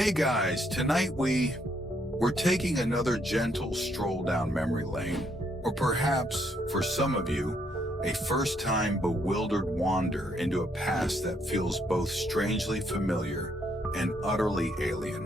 Hey guys, tonight we're taking another gentle stroll down memory lane, or perhaps, for some of you, a first-time bewildered wander into a past that feels both strangely familiar and utterly alien.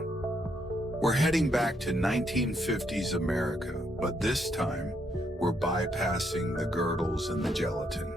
We're heading back to 1950s America, but this time we're bypassing the girdles and the gelatin.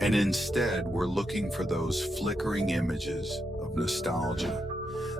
And instead, we're looking for those flickering images of nostalgia.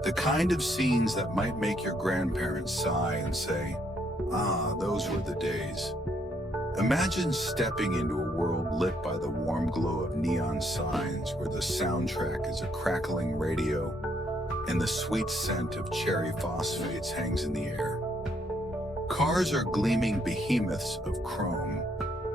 The kind of scenes that might make your grandparents sigh and say, "Ah, those were the days." Imagine stepping into a world lit by the warm glow of neon signs where the soundtrack is a crackling radio and the sweet scent of cherry phosphates hangs in the air. Cars are gleaming behemoths of chrome,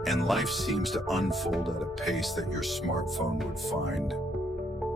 and life seems to unfold at a pace that your smartphone would find,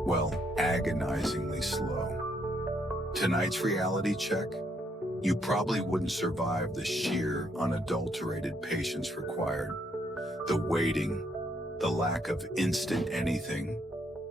well, agonizingly slow. Tonight's reality check? You probably wouldn't survive the sheer, unadulterated patience required. The waiting, the lack of instant anything,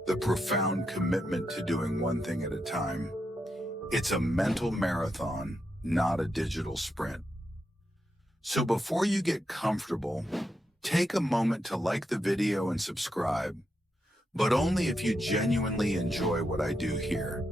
the profound commitment to doing one thing at a time. It's a mental marathon, not a digital sprint. So before you get comfortable, take a moment to like the video and subscribe, but only if you genuinely enjoy what I do here.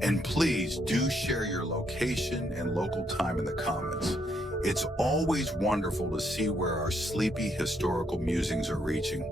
And please do share your location and local time in the comments. It's always wonderful to see where our sleepy historical musings are reaching.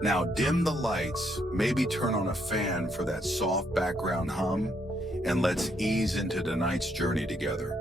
Now dim the lights, maybe turn on a fan for that soft background hum, and let's ease into tonight's journey together.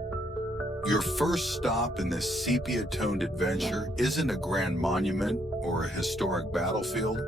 Your first stop in this sepia-toned adventure isn't a grand monument or a historic battlefield.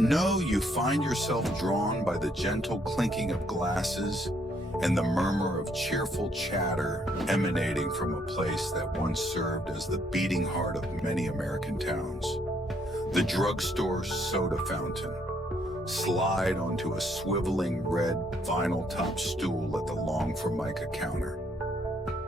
No, you find yourself drawn by the gentle clinking of glasses and the murmur of cheerful chatter emanating from a place that once served as the beating heart of many American towns. The drugstore soda fountain. Slide onto a swiveling red vinyl-topped stool at the long Formica counter.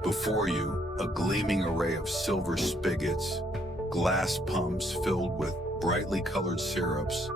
Before you, a gleaming array of silver spigots, glass pumps filled with brightly colored syrups,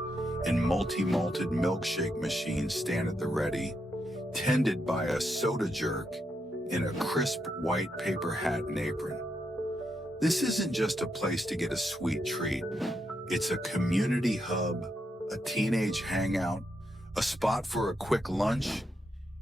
and multi-malted milkshake machines stand at the ready, tended by a soda jerk in a crisp white paper hat and apron. This isn't just a place to get a sweet treat. It's a community hub, a teenage hangout, a spot for a quick lunch,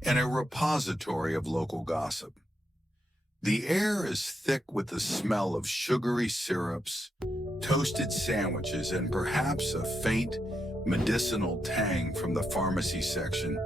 and a repository of local gossip. The air is thick with the smell of sugary syrups, toasted sandwiches, and perhaps a faint, medicinal tang from the pharmacy section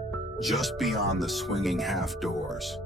just beyond the swinging half doors.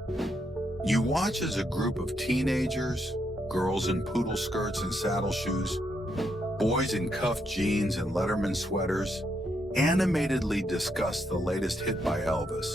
You watch as a group of teenagers, girls in poodle skirts and saddle shoes, boys in cuffed jeans and Letterman sweaters, animatedly discuss the latest hit by Elvis.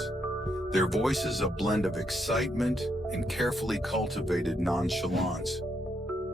Their voices a blend of excitement and carefully cultivated nonchalance.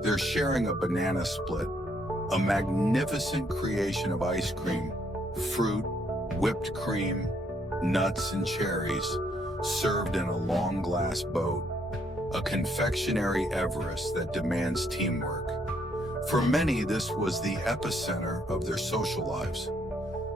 They're sharing a banana split, a magnificent creation of ice cream, fruit, whipped cream, nuts, and cherries, served in a long glass boat, a confectionery Everest that demands teamwork. For many, this was the epicenter of their social lives.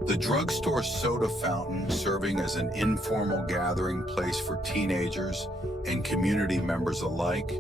The drugstore soda fountain, serving as an informal gathering place for teenagers and community members alike,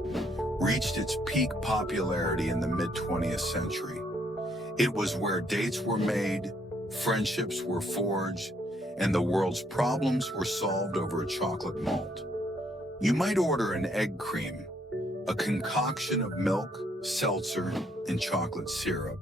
reached its peak popularity in the mid-20th century. It was where dates were made, friendships were forged, and the world's problems were solved over a chocolate malt. You might order an egg cream, a concoction of milk, seltzer, and chocolate syrup,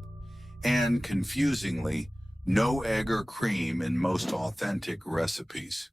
and, confusingly, no egg or cream in most authentic recipes.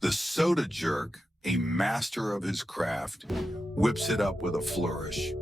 The soda jerk, a master of his craft, whips it up with a flourish,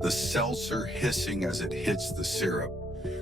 the seltzer hissing as it hits the syrup,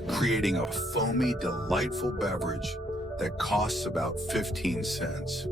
creating a foamy, delightful beverage that costs about 15 cents.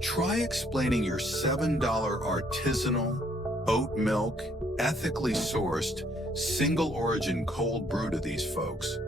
Try explaining your $7 artisanal, oat milk, ethically sourced, single-origin cold brew to these folks.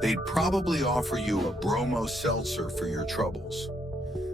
They'd probably offer you a bromo seltzer for your troubles.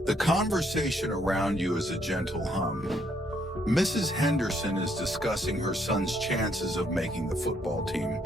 The conversation around you is a gentle hum. Mrs. Henderson is discussing her son's chances of making the football team.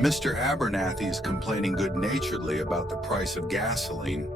Mr. Abernathy is complaining good-naturedly about the price of gasoline,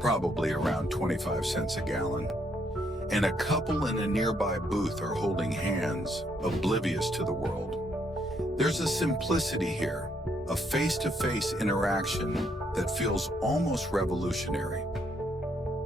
probably around 25 cents a gallon. and a couple in a nearby booth are holding hands, oblivious to the world. There's a simplicity here, a face-to-face interaction that feels almost revolutionary.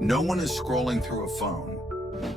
No one is scrolling through a phone.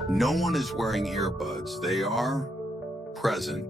No one is wearing earbuds. They are present.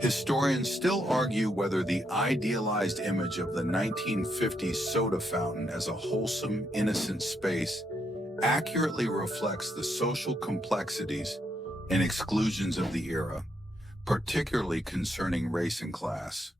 Historians still argue whether the idealized image of the 1950s soda fountain as a wholesome, innocent space accurately reflects the social complexities and exclusions of the era, particularly concerning race and class.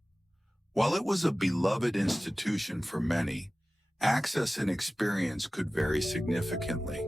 While it was a beloved institution for many, access and experience could vary significantly.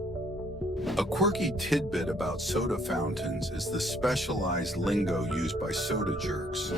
A quirky tidbit about soda fountains is the specialized lingo used by soda jerks.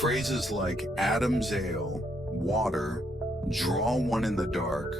Phrases like Adam's Ale, water, draw one in the dark,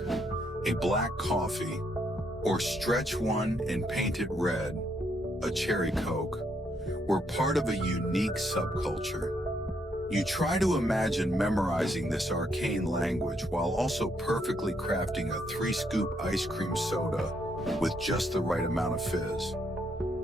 a black coffee, or stretch one and paint it red, a cherry Coke, were part of a unique subculture. You try to imagine memorizing this arcane language while also perfectly crafting a 3-scoop ice cream soda with just the right amount of fizz.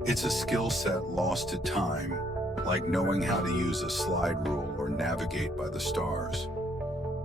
It's a skill set lost to time, like knowing how to use a slide rule or navigate by the stars.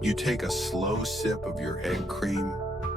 You take a slow sip of your egg cream,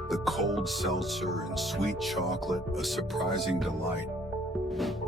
the cold seltzer and sweet chocolate, a surprising delight.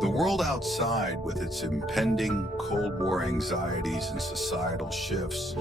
The world outside, with its impending Cold War anxieties and societal shifts,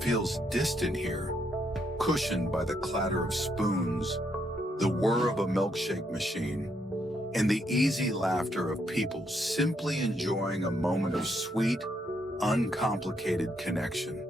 feels distant here, cushioned by the clatter of spoons, the whir of a milkshake machine, and the easy laughter of people simply enjoying a moment of sweet, uncomplicated connection.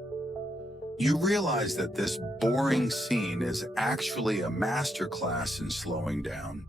You realize that this boring scene is actually a masterclass in slowing down,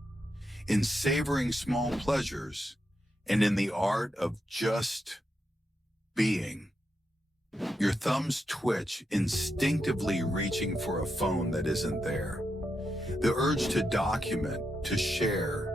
in savoring small pleasures, and in the art of just being. Your thumbs twitch, instinctively reaching for a phone that isn't there. The urge to document, to share,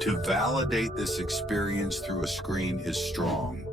to validate this experience through a screen is strong,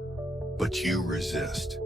but you resist.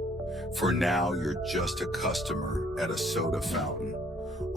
For now, you're just a customer at a soda fountain,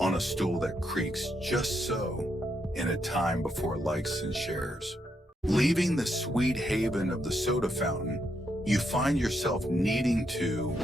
on a stool that creaks just so, in a time before likes and shares. Leaving the sweet haven of the soda fountain, you find yourself needing to,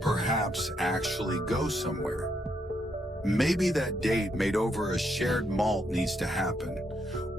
perhaps actually go somewhere. Maybe that date made over a shared malt needs to happen,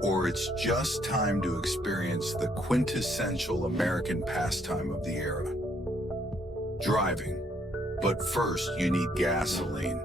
or it's just time to experience the quintessential American pastime of the era. Driving. But first, you need gasoline.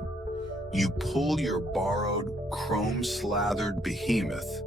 You pull your borrowed, chrome-slathered behemoth,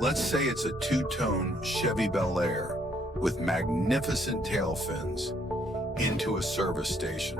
let's say it's a two-tone Chevy Bel Air with magnificent tail fins, into a service station.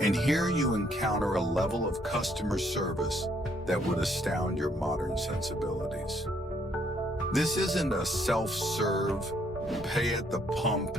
And here you encounter a level of customer service that would astound your modern sensibilities. This isn't a self-serve, pay at the pump,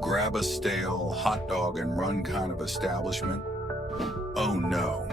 grab a stale hot dog and run kind of establishment. Oh no.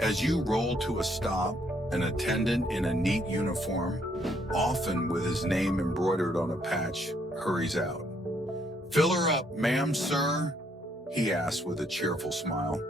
As you roll to a stop, an attendant in a neat uniform, often with his name embroidered on a patch, hurries out. "Fill her up, ma'am, sir?" he asks with a cheerful smile.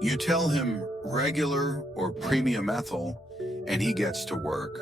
You tell him regular or premium ethyl, and he gets to work.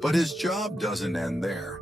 But his job doesn't end there.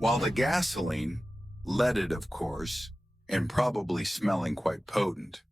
While the gasoline, leaded of course, and probably smelling quite potent,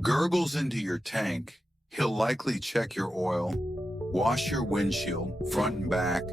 gurgles into your tank, he'll likely check your oil, wash your windshield front and back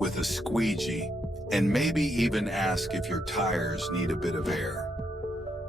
with a squeegee, and maybe even ask if your tires need a bit of air.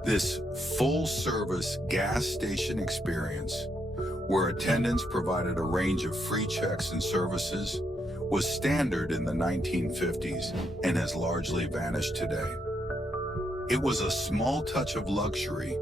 This full-service gas station experience, where attendants provided a range of free checks and services, was standard in the 1950s and has largely vanished today. It was a small touch of luxury,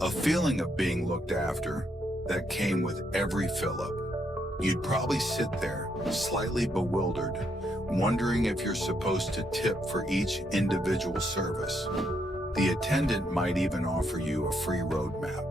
a feeling of being looked after, that came with every fill-up. You'd probably sit there, slightly bewildered, wondering if you're supposed to tip for each individual service. The attendant might even offer you a free roadmap,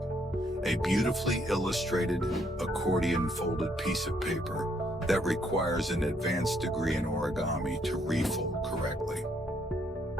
a beautifully illustrated, accordion-folded piece of paper that requires an advanced degree in origami to refold correctly.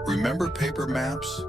Remember paper maps?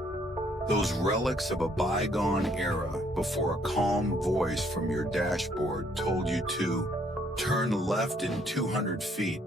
Those relics of a bygone era before a calm voice from your dashboard told you to turn left in 200 feet.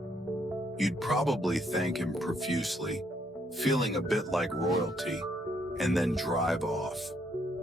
You'd probably thank him profusely, feeling a bit like royalty, and then drive off,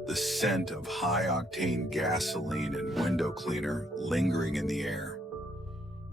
the scent of high-octane gasoline and window cleaner lingering in the air.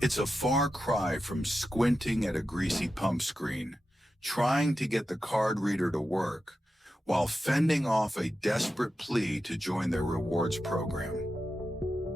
It's a far cry from squinting at a greasy pump screen, trying to get the card reader to work, while fending off a desperate plea to join their rewards program.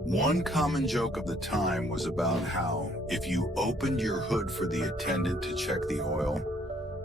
One common joke of the time was about how, if you opened your hood for the attendant to check the oil,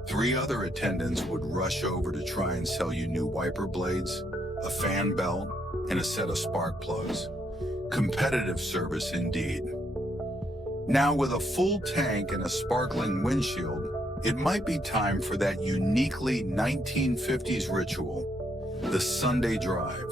3 other attendants would rush over to try and sell you new wiper blades, a fan belt, and a set of spark plugs. Competitive service indeed. Now, with a full tank and a sparkling windshield, it might be time for that uniquely 1950s ritual, the Sunday drive.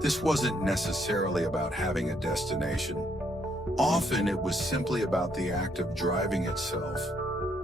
This wasn't necessarily about having a destination. Often it was simply about the act of driving itself,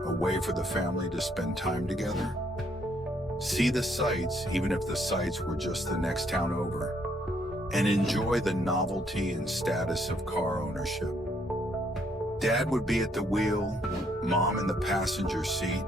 a way for the family to spend time together. See the sights, even if the sights were just the next town over, and enjoy the novelty and status of car ownership. Dad would be at the wheel, Mom in the passenger seat,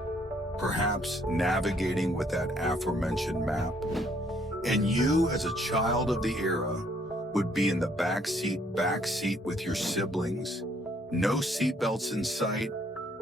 perhaps navigating with that aforementioned map. And you, as a child of the era, would be in the back seat with your siblings. No seatbelts in sight,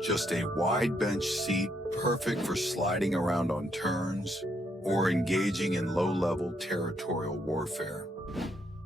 just a wide bench seat perfect for sliding around on turns or engaging in low-level territorial warfare.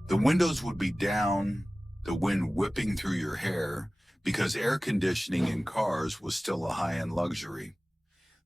The windows would be down, the wind whipping through your hair, because air conditioning in cars was still a high-end luxury.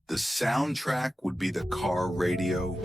The soundtrack would be the car radio,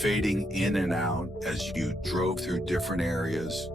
fading in and out as you drove through different areas,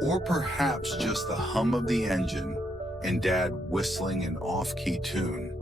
or perhaps just the hum of the engine and Dad whistling an off-key tune.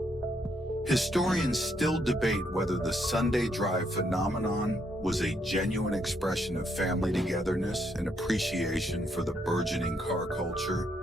Historians still debate whether the Sunday drive phenomenon was a genuine expression of family togetherness and appreciation for the burgeoning car culture,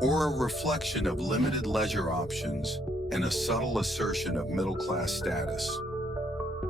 or a reflection of limited leisure options and a subtle assertion of middle-class status.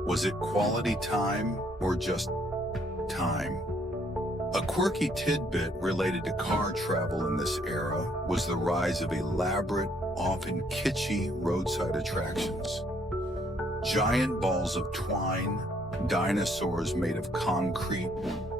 Was it quality time or just time? A quirky tidbit related to car travel in this era was the rise of elaborate, often kitschy roadside attractions. Giant balls of twine, dinosaurs made of concrete,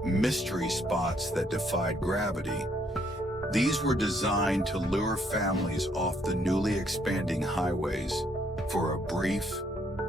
mystery spots that defied gravity. These were designed to lure families off the newly expanding highways for a brief,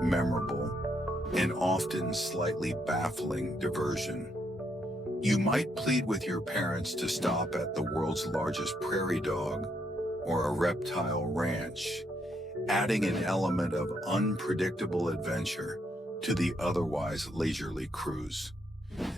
memorable, and often slightly baffling diversion. You might plead with your parents to stop at the world's largest prairie dog or a reptile ranch, adding an element of unpredictable adventure to the otherwise leisurely cruise.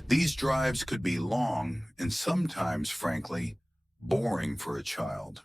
These drives could be long and sometimes, frankly, boring for a child.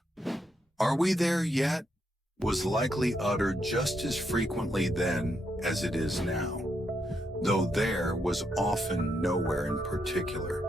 "Are we there yet?" was likely uttered just as frequently then as it is now, though there was often nowhere in particular.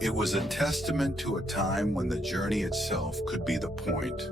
It was a testament to a time when the journey itself could be the point,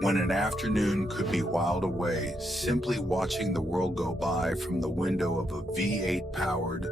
when an afternoon could be whiled away simply watching the world go by from the window of a V8-powered,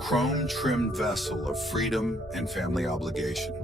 chrome-trimmed vessel of freedom and family obligation.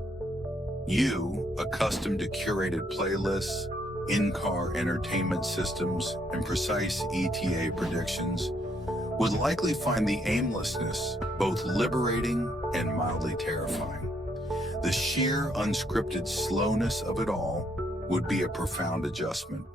You, accustomed to curated playlists, in-car entertainment systems, and precise ETA predictions, would likely find the aimlessness both liberating and mildly terrifying. The sheer unscripted slowness of it all would be a profound adjustment.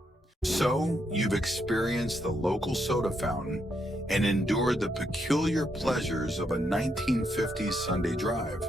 So, you've experienced the local soda fountain and endured the peculiar pleasures of a 1950s Sunday drive.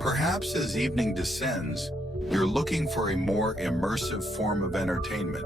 Perhaps as evening descends, you're looking for a more immersive form of entertainment.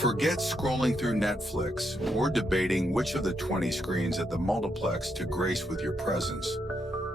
Forget scrolling through Netflix or debating which of the 20 screens at the multiplex to grace with your presence.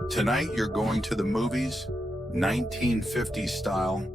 Tonight you're going to the movies, 1950s style,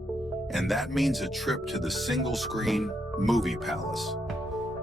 and that means a trip to the single-screen movie palace.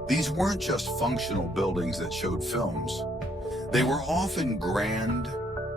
These weren't just functional buildings that showed films. They were often grand,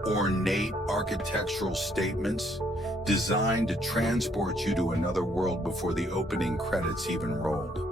ornate architectural statements designed to transport you to another world before the opening credits even rolled.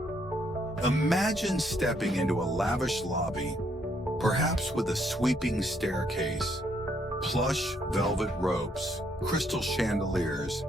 Imagine stepping into a lavish lobby, perhaps with a sweeping staircase, plush velvet ropes, crystal chandeliers,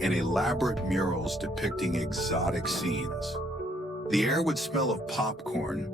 and elaborate murals depicting exotic scenes. The air would smell of popcorn,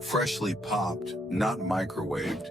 freshly popped, not microwaved,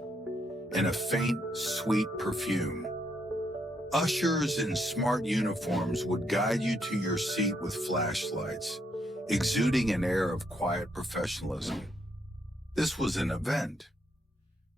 and a faint, sweet perfume. Ushers in smart uniforms would guide you to your seat with flashlights, exuding an air of quiet professionalism. This was an event.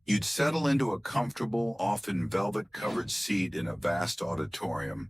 You'd settle into a comfortable, often velvet-covered seat in a vast auditorium,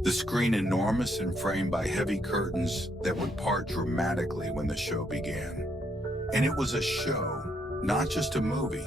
the screen enormous and framed by heavy curtains that would part dramatically when the show began. And it was a show, not just a movie.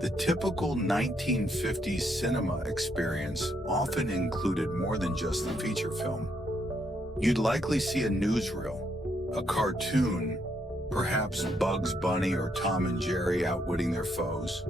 The typical 1950s cinema experience often included more than just the feature film. You'd likely see a newsreel, a cartoon, perhaps Bugs Bunny or Tom and Jerry outwitting their foes,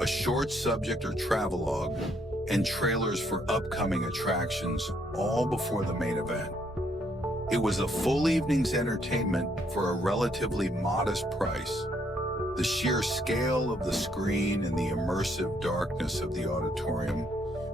a short subject or travelogue, and trailers for upcoming attractions, all before the main event. It was a full evening's entertainment for a relatively modest price. The sheer scale of the screen and the immersive darkness of the auditorium,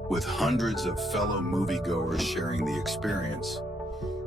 with hundreds of fellow moviegoers sharing the experience,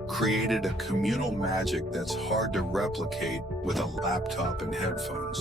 created a communal magic that's hard to replicate with a laptop and headphones.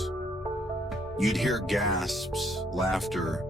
You'd hear gasps, laughter,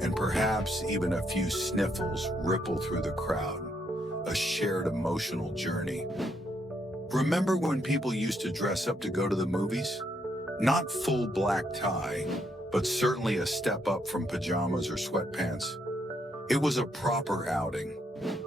and perhaps even a few sniffles ripple through the crowd, a shared emotional journey. Remember when people used to dress up to go to the movies? Not full black tie, but certainly a step up from pajamas or sweatpants. It was a proper outing.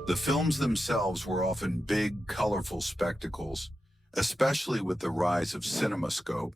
The films themselves were often big, colorful spectacles, especially with the rise of CinemaScope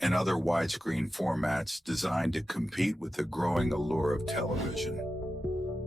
and other widescreen formats designed to compete with the growing allure of television.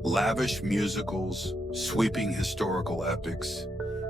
Lavish musicals, sweeping historical epics,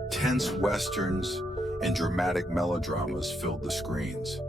tense westerns, and dramatic melodramas filled the screens.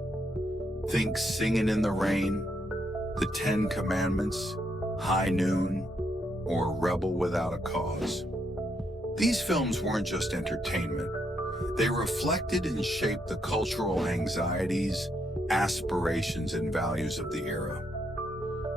Think Singin' in the Rain, The Ten Commandments, High Noon, or Rebel Without a Cause. These films weren't just entertainment. They reflected and shaped the cultural anxieties, aspirations, and values of the era.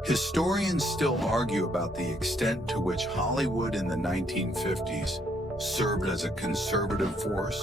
Historians still argue about the extent to which Hollywood in the 1950s served as a conservative force,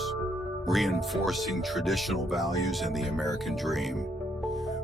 reinforcing traditional values and the American dream,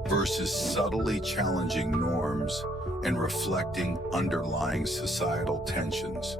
versus subtly challenging norms and reflecting underlying societal tensions,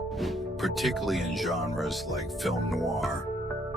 particularly in genres like film noir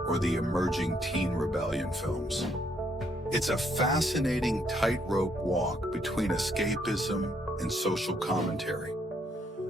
or the emerging teen rebellion films. It's a fascinating tightrope walk between escapism and social commentary.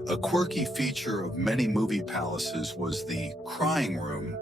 A quirky feature of many movie palaces was the crying room,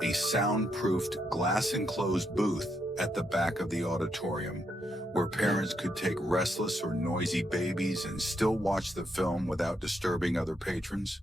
a soundproofed, glass-enclosed booth at the back of the auditorium, where parents could take restless or noisy babies and still watch the film without disturbing other patrons.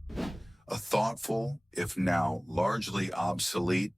A thoughtful, if now largely obsolete,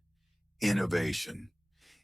innovation.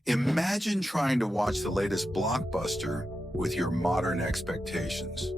Imagine trying to watch the latest blockbuster with your modern expectations.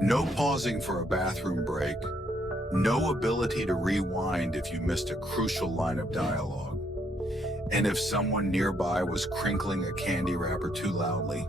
No pausing for a bathroom break, no ability to rewind if you missed a crucial line of dialogue. And if someone nearby was crinkling a candy wrapper too loudly,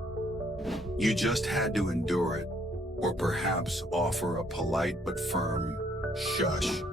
you just had to endure it, or perhaps offer a polite but firm shush.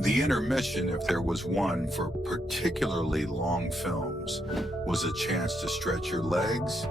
The intermission, if there was one for particularly long films, was a chance to stretch your legs,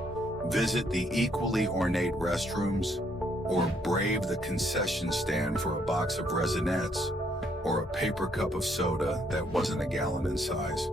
visit the equally ornate restrooms, or brave the concession stand for a box of Resinettes or a paper cup of soda that wasn't a gallon in size.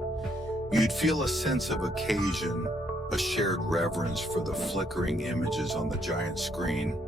You'd feel a sense of occasion, a shared reverence for the flickering images on the giant screen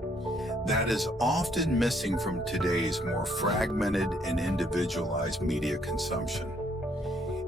that is often missing from today's more fragmented and individualized media consumption.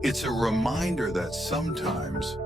It's a reminder that sometimes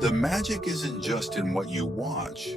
the magic isn't just in what you watch,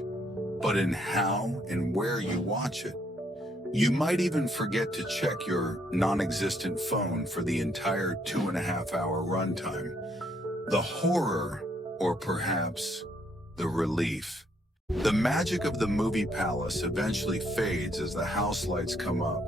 but in how and where you watch it. You might even forget to check your non-existent phone for the entire 2.5-hour runtime. The horror, or perhaps the relief. The magic of the movie palace eventually fades as the house lights come up,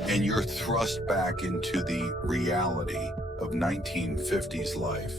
and you're thrust back into the reality of 1950s life.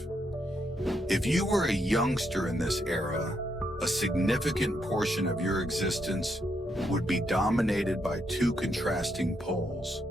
If you were a youngster in this era, a significant portion of your existence would be dominated by two contrasting poles: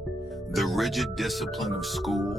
the rigid discipline of school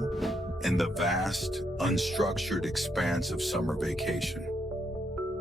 and the vast, unstructured expanse of summer vacation.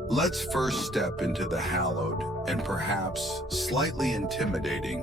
Let's first step into the hallowed and perhaps slightly intimidating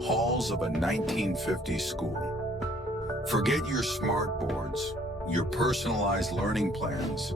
halls of a 1950s school. Forget your smart boards, your personalized learning plans,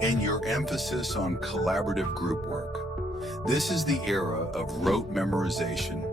and your emphasis on collaborative group work. This is the era of rote memorization,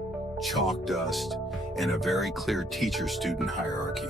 chalk dust, and a very clear teacher-student hierarchy.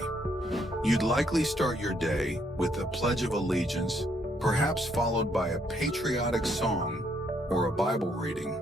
You'd likely start your day with a Pledge of Allegiance, perhaps followed by a patriotic song or a Bible reading,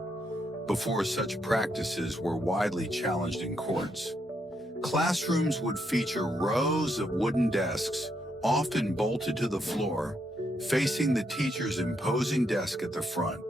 before such practices were widely challenged in courts. Classrooms would feature rows of wooden desks, often bolted to the floor, facing the teacher's imposing desk at the front.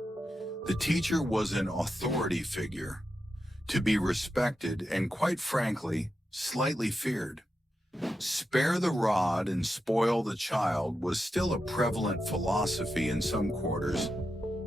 The teacher was an authority figure, to be respected and, quite frankly, slightly feared. Spare the rod and spoil the child was still a prevalent philosophy in some quarters,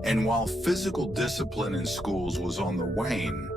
and while physical discipline in schools was on the wane,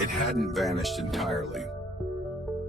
it hadn't vanished entirely.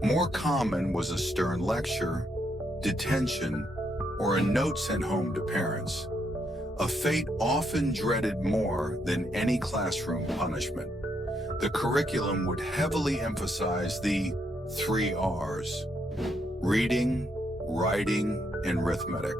More common was a stern lecture, detention, or a note sent home to parents, a fate often dreaded more than any classroom punishment. The curriculum would heavily emphasize the 3 R's: reading, writing, and arithmetic.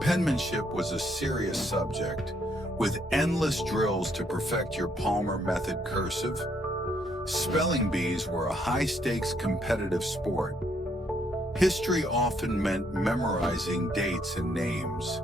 Penmanship was a serious subject, with endless drills to perfect your Palmer method cursive. Spelling bees were a high-stakes competitive sport. History often meant memorizing dates and names,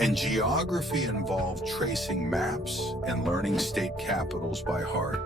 and geography involved tracing maps and learning state capitals by heart.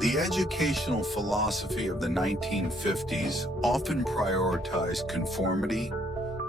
The educational philosophy of the 1950s often prioritized conformity,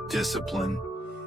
discipline,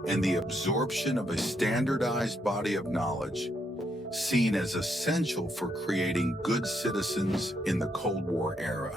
and the absorption of a standardized body of knowledge, seen as essential for creating good citizens in the Cold War era.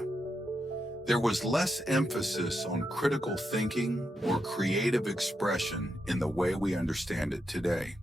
There was less emphasis on critical thinking or creative expression in the way we understand it today.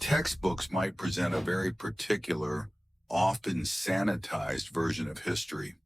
Textbooks might present a very particular, often sanitized version of history.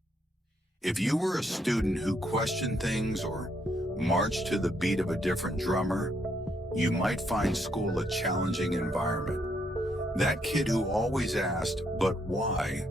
If you were a student who questioned things or marched to the beat of a different drummer, you might find school a challenging environment. That kid who always asked, "But why?"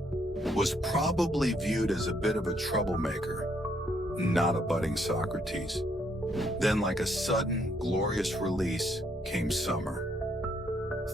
was probably viewed as a bit of a troublemaker, not a budding Socrates. Then, like a sudden, glorious release, came summer.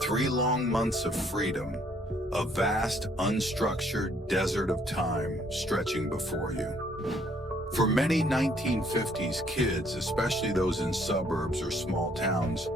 3 long months of freedom, a vast, unstructured desert of time stretching before you. For many 1950s kids, especially those in suburbs or small towns,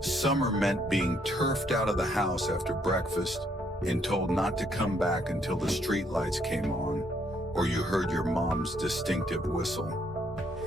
summer meant being turfed out of the house after breakfast and told not to come back until the streetlights came on or you heard your mom's distinctive whistle.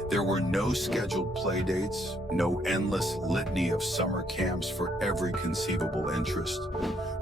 There were no scheduled play dates, no endless litany of summer camps for every conceivable interest,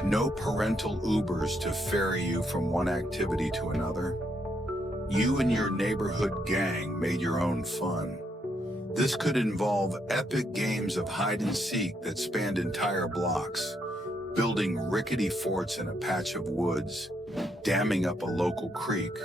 no parental Ubers to ferry you from one activity to another. You and your neighborhood gang made your own fun. This could involve epic games of hide and seek that spanned entire blocks, building rickety forts in a patch of woods, damming up a local creek,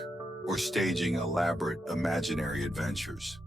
or staging elaborate imaginary adventures.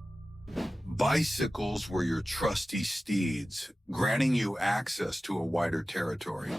Bicycles were your trusty steeds, granting you access to a wider territory.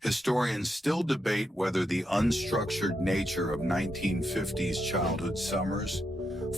Historians still debate whether the unstructured nature of 1950s childhood summers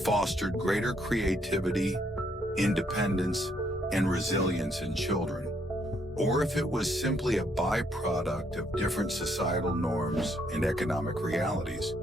fostered greater creativity, independence, and resilience in children, or if it was simply a byproduct of different societal norms and economic realities,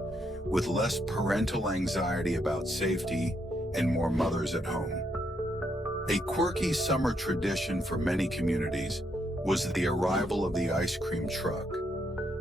with less parental anxiety about safety and more mothers at home. A quirky summer tradition for many communities was the arrival of the ice cream truck,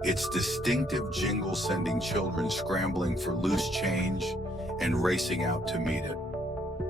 its distinctive jingle sending children scrambling for loose change and racing out to meet it.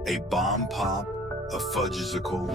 A bomb pop, a fudgesicle,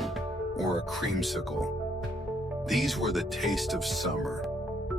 or a creamsicle. These were the taste of summer,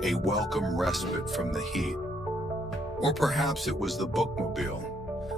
a welcome respite from the heat. Or perhaps it was the bookmobile,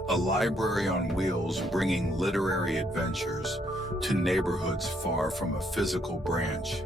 a library on wheels bringing literary adventures to neighborhoods far from a physical branch.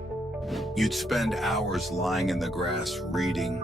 You'd spend hours lying in the grass reading,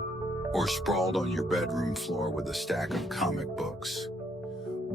or sprawled on your bedroom floor with a stack of comic books.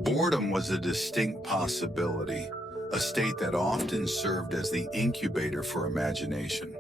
Boredom was a distinct possibility, a state that often served as the incubator for imagination.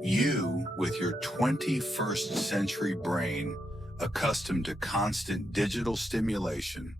You, with your 21st century brain, accustomed to constant digital stimulation,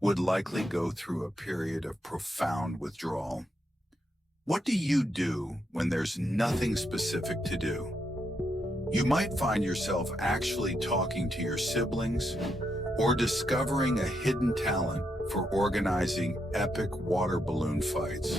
would likely go through a period of profound withdrawal. What do you do when there's nothing specific to do? You might find yourself actually talking to your siblings or discovering a hidden talent for organizing epic water balloon fights.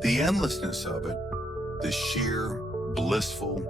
The endlessness of it, the sheer, blissful,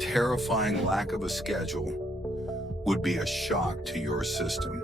terrifying lack of a schedule, would be a shock to your system.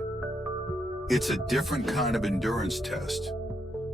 It's a different kind of endurance test,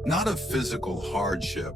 not of physical hardship,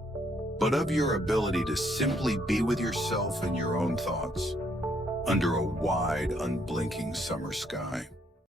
but of your ability to simply be with yourself and your own thoughts under a wide, unblinking summer sky.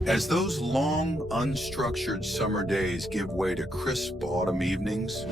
As those long, unstructured summer days give way to crisp autumn evenings,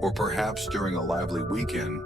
or perhaps during a lively weekend,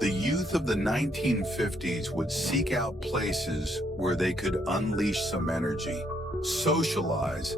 the youth of the 1950s would seek out places where they could unleash some energy, socialize,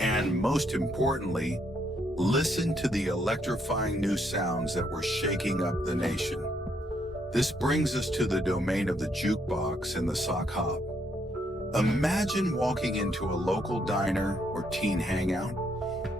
and most importantly, listen to the electrifying new sounds that were shaking up the nation. This brings us to the domain of the jukebox and the sock hop. Imagine walking into a local diner or teen hangout,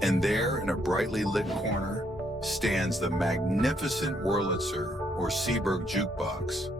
and there in a brightly lit corner stands the magnificent Wurlitzer or Seeburg jukebox,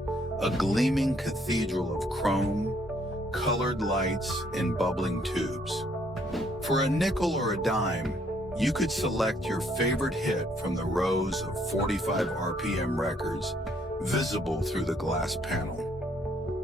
a gleaming cathedral of chrome, colored lights, and bubbling tubes. For a nickel or a dime, you could select your favorite hit from the rows of 45 RPM records visible through the glass panel.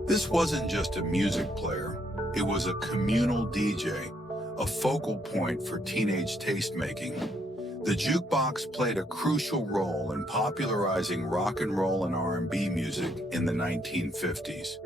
This wasn't just a music player, it was a communal DJ, a focal point for teenage taste-making. The jukebox played a crucial role in popularizing rock and roll and R&B music in the 1950s,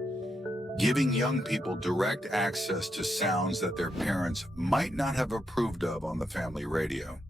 giving young people direct access to sounds that their parents might not have approved of on the family radio.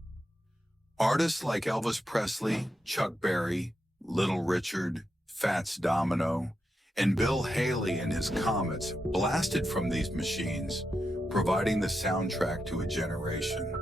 Artists like Elvis Presley, Chuck Berry, Little Richard, Fats Domino, and Bill Haley and his Comets blasted from these machines, providing the soundtrack to a generation.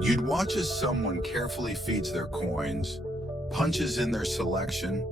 You'd watch as someone carefully feeds their coins, punches in their selection,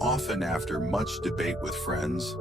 often after much debate with friends,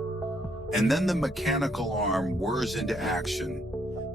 and then the mechanical arm whirs into action,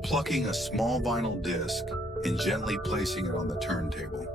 plucking a small vinyl disc and gently placing it on the turntable.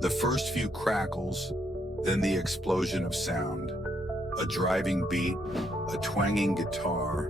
The first few crackles, then the explosion of sound, a driving beat, a twanging guitar,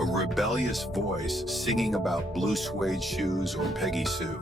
a rebellious voice singing about blue suede shoes or Peggy Sue.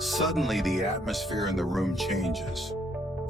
Suddenly, the atmosphere in the room changes.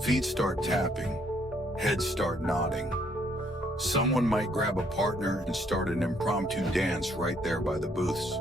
Feet start tapping, heads start nodding. Someone might grab a partner and start an impromptu dance right there by the booths.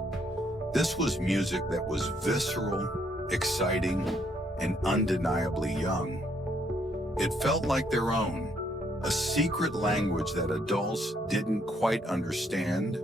This was music that was visceral, exciting, and undeniably young. It felt like their own, a secret language that adults didn't quite understand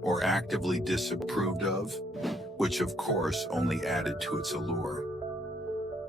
or actively disapproved of, which of course only added to its allure.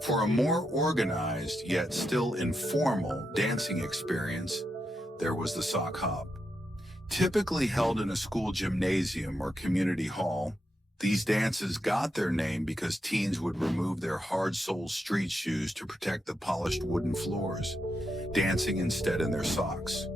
For a more organized yet still informal dancing experience, there was the sock hop. Typically held in a school gymnasium or community hall, these dances got their name because teens would remove their hard-soled street shoes to protect the polished wooden floors, dancing instead in their socks.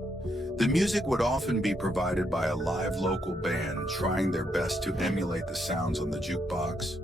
The music would often be provided by a live local band trying their best to emulate the sounds on the jukebox,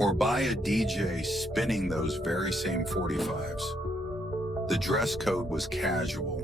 or by a DJ spinning those very same 45s. The dress code was casual: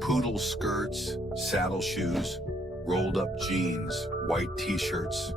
poodle skirts, saddle shoes, rolled-up jeans, white t-shirts.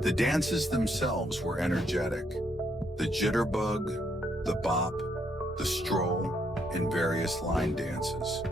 The dances themselves were energetic: the jitterbug, the bop, the stroll, and various line dances.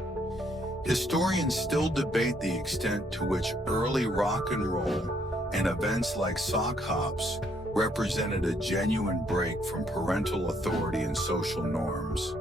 Historians still debate the extent to which early rock and roll and events like sock hops represented a genuine break from parental authority and social norms,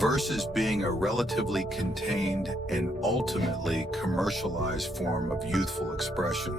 versus being a relatively contained and ultimately commercialized form of youthful expression.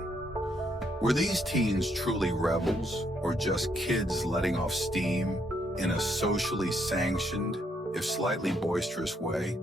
Were these teens truly rebels, or just kids letting off steam in a socially sanctioned, if slightly boisterous way?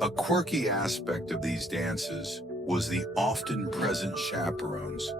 A quirky aspect of these dances was the often present chaperones,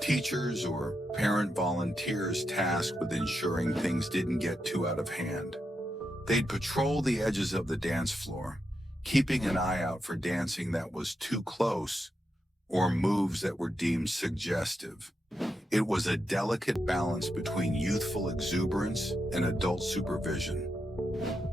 teachers or parent volunteers tasked with ensuring things didn't get too out of hand. They'd patrol the edges of the dance floor, keeping an eye out for dancing that was too close or moves that were deemed suggestive. It was a delicate balance between youthful exuberance and adult supervision.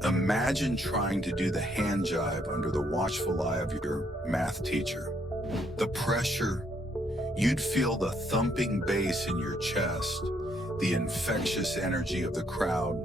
Imagine trying to do the hand jive under the watchful eye of your math teacher. The pressure, you'd feel the thumping bass in your chest, the infectious energy of the crowd,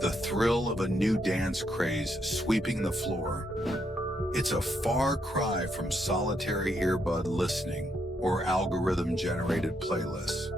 the thrill of a new dance craze sweeping the floor. It's a far cry from solitary earbud listening or algorithm-generated playlists.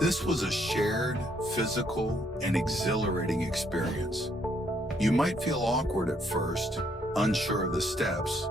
This was a shared, physical, and exhilarating experience. You might feel awkward at first, unsure of the steps,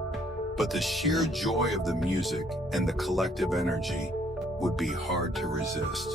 but the sheer joy of the music and the collective energy would be hard to resist.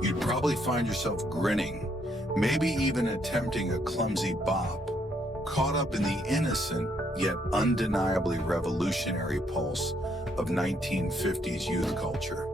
You'd probably find yourself grinning, maybe even attempting a clumsy bop, caught up in the innocent yet undeniably revolutionary pulse of 1950s youth culture.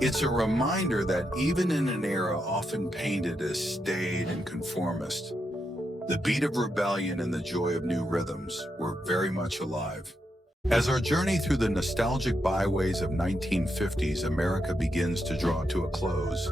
It's a reminder that even in an era often painted as staid and conformist, the beat of rebellion and the joy of new rhythms were very much alive. As our journey through the nostalgic byways of 1950s America begins to draw to a close,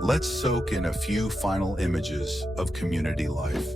let's soak in a few final images of community life.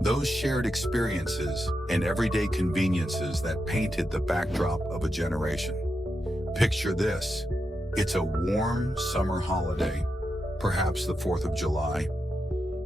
Those shared experiences and everyday conveniences that painted the backdrop of a generation. Picture this. It's a warm summer holiday, perhaps the 4th of July,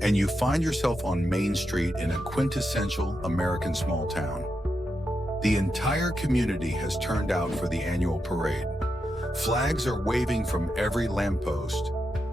and you find yourself on Main Street in a quintessential American small town. The entire community has turned out for the annual parade. Flags are waving from every lamppost.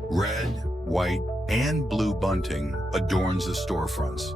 Red, white, and blue bunting adorns the storefronts,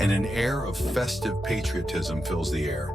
and an air of festive patriotism fills the air.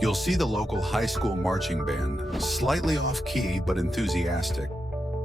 You'll see the local high school marching band, slightly off-key but enthusiastic,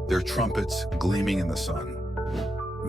their trumpets gleaming in the sun.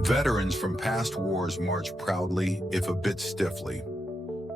Veterans from past wars march proudly, if a bit stiffly.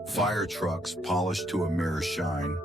Fire trucks, polished to a mirror shine,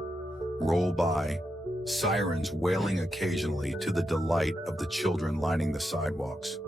roll by, sirens wailing occasionally to the delight of the children lining the sidewalks.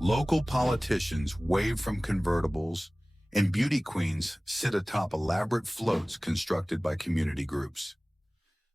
Local politicians wave from convertibles, and beauty queens sit atop elaborate floats constructed by community groups.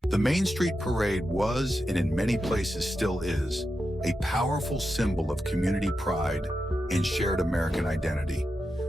The Main Street Parade was, and in many places still is, a powerful symbol of community pride and shared American identity,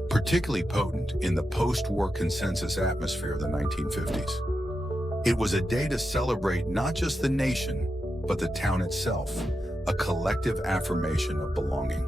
particularly potent in the post-war consensus atmosphere of the 1950s. It was a day to celebrate not just the nation, but the town itself, a collective affirmation of belonging.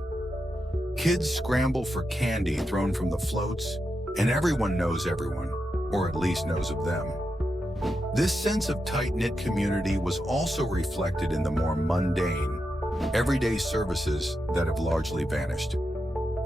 Kids scramble for candy thrown from the floats, and everyone knows everyone, or at least knows of them. This sense of tight-knit community was also reflected in the more mundane, everyday services that have largely vanished.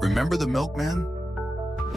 Remember the milkman?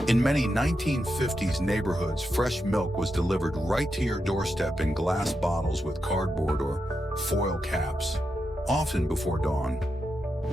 In many 1950s neighborhoods, fresh milk was delivered right to your doorstep in glass bottles with cardboard or foil caps, often before dawn.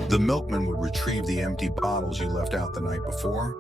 The milkman would retrieve the empty bottles you left out the night before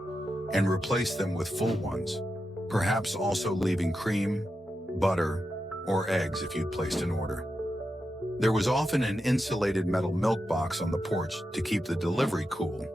and replace them with full ones, perhaps also leaving cream, butter, or eggs if you'd placed an order. There was often an insulated metal milk box on the porch to keep the delivery cool.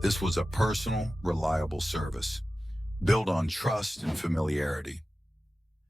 This was a personal, reliable service, built on trust and familiarity.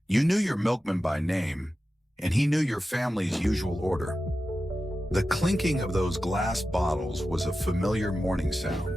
You knew your milkman by name, and he knew your family's usual order. The clinking of those glass bottles was a familiar morning sound.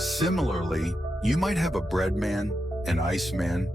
Similarly, you might have a bread man, an ice man,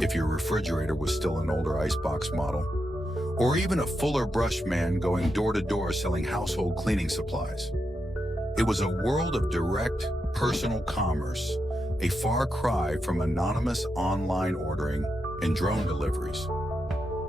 if your refrigerator was still an older icebox model, or even a fuller brush man going door to door selling household cleaning supplies. It was a world of direct, personal commerce, a far cry from anonymous online ordering and drone deliveries.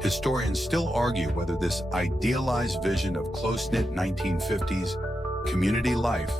Historians still argue whether this idealized vision of close-knit 1950s community life,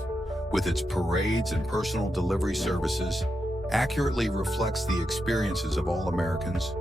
with its parades and personal delivery services, accurately reflects the experiences of all Americans,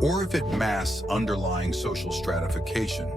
or if it masks underlying social stratification,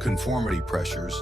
conformity pressures,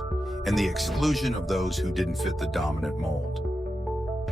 and the exclusion of those who didn't fit the dominant mold.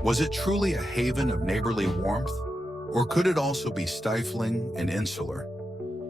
Was it truly a haven of neighborly warmth, or could it also be stifling and insular?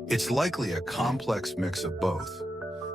It's likely a complex mix of both.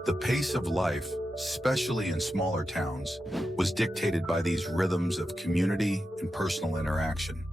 The pace of life, especially in smaller towns, was dictated by these rhythms of community and personal interaction.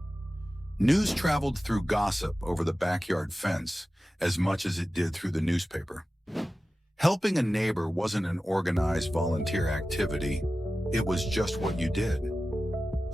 News traveled through gossip over the backyard fence as much as it did through the newspaper. Helping a neighbor wasn't an organized volunteer activity, it was just what you did.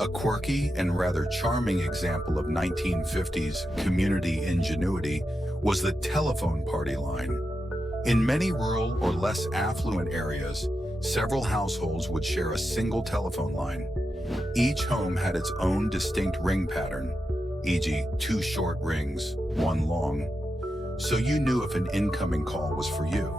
A quirky and rather charming example of 1950s community ingenuity was the telephone party line. In many rural or less affluent areas, several households would share a single telephone line. Each home had its own distinct ring pattern, e.g., 2 short rings, 1 long, so you knew if an incoming call was for you.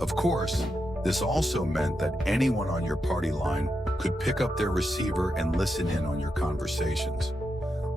Of course, this also meant that anyone on your party line could pick up their receiver and listen in on your conversations,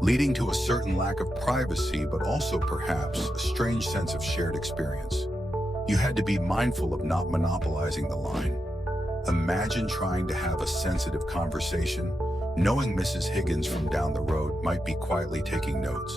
leading to a certain lack of privacy but also perhaps a strange sense of shared experience. You had to be mindful of not monopolizing the line. Imagine trying to have a sensitive conversation, knowing Mrs. Higgins from down the road might be quietly taking notes.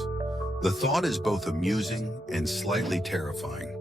The thought is both amusing and slightly terrifying.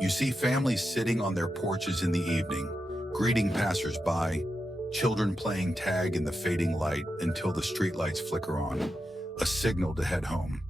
You see families sitting on their porches in the evening, greeting passers-by, children playing tag in the fading light until the streetlights flicker on, a signal to head home.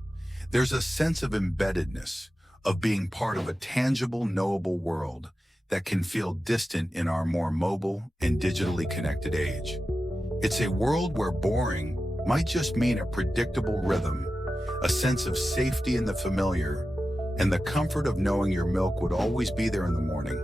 There's a sense of embeddedness, of being part of a tangible, knowable world that can feel distant in our more mobile and digitally connected age. It's a world where boring might just mean a predictable rhythm, a sense of safety in the familiar, and the comfort of knowing your milk would always be there in the morning.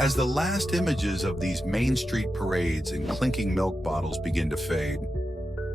As the last images of these Main Street parades and clinking milk bottles begin to fade,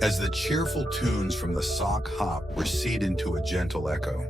as the cheerful tunes from the sock hop recede into a gentle echo,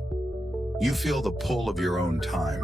you feel the pull of your own time,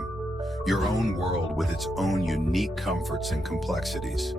your own world with its own unique comforts and complexities.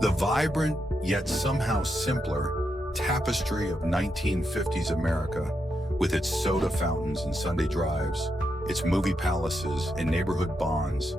The vibrant, yet somehow simpler, tapestry of 1950s America, with its soda fountains and Sunday drives, its movie palaces and neighborhood bonds,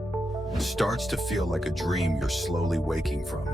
starts to feel like a dream you're slowly waking from.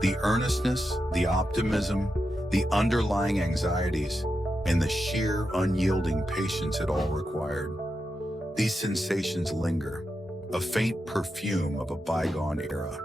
The earnestness, the optimism, the underlying anxieties, and the sheer, unyielding patience it all required. These sensations linger, a faint perfume of a bygone era.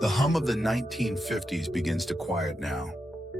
The hum of the 1950s begins to quiet now,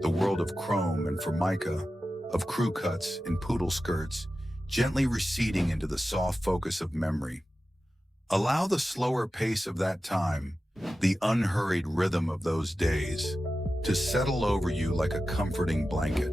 the world of chrome and formica, of crew cuts and poodle skirts, gently receding into the soft focus of memory. Allow the slower pace of that time, the unhurried rhythm of those days, to settle over you like a comforting blanket.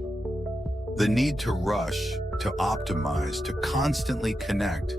The need to rush, to optimize, to constantly connect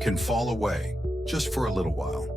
can fall away, just for a little while.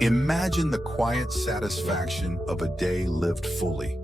Imagine the quiet satisfaction of a day lived fully,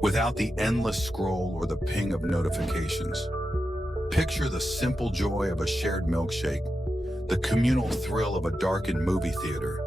without the endless scroll or the ping of notifications. Picture the simple joy of a shared milkshake, the communal thrill of a darkened movie theater,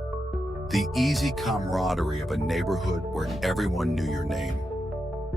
the easy camaraderie of a neighborhood where everyone knew your name.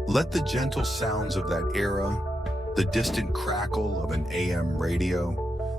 Let the gentle sounds of that era, the distant crackle of an AM radio,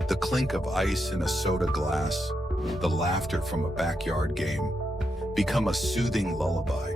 the clink of ice in a soda glass, the laughter from a backyard game, become a soothing lullaby.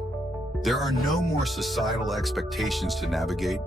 There are no more societal expectations to navigate,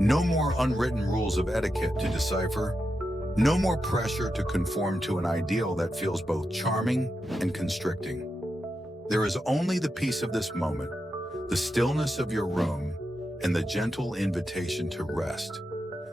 no more unwritten rules of etiquette to decipher, no more pressure to conform to an ideal that feels both charming and constricting. There is only the peace of this moment, the stillness of your room, and the gentle invitation to rest.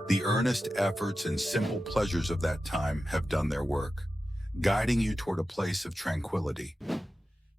The earnest efforts and simple pleasures of that time have done their work, guiding you toward a place of tranquility.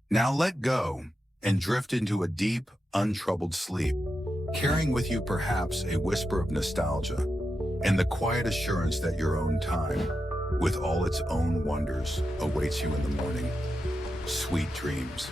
Now let go and drift into a deep, untroubled sleep, carrying with you perhaps a whisper of nostalgia and the quiet assurance that your own time, with all its own wonders, awaits you in the morning. Sweet dreams.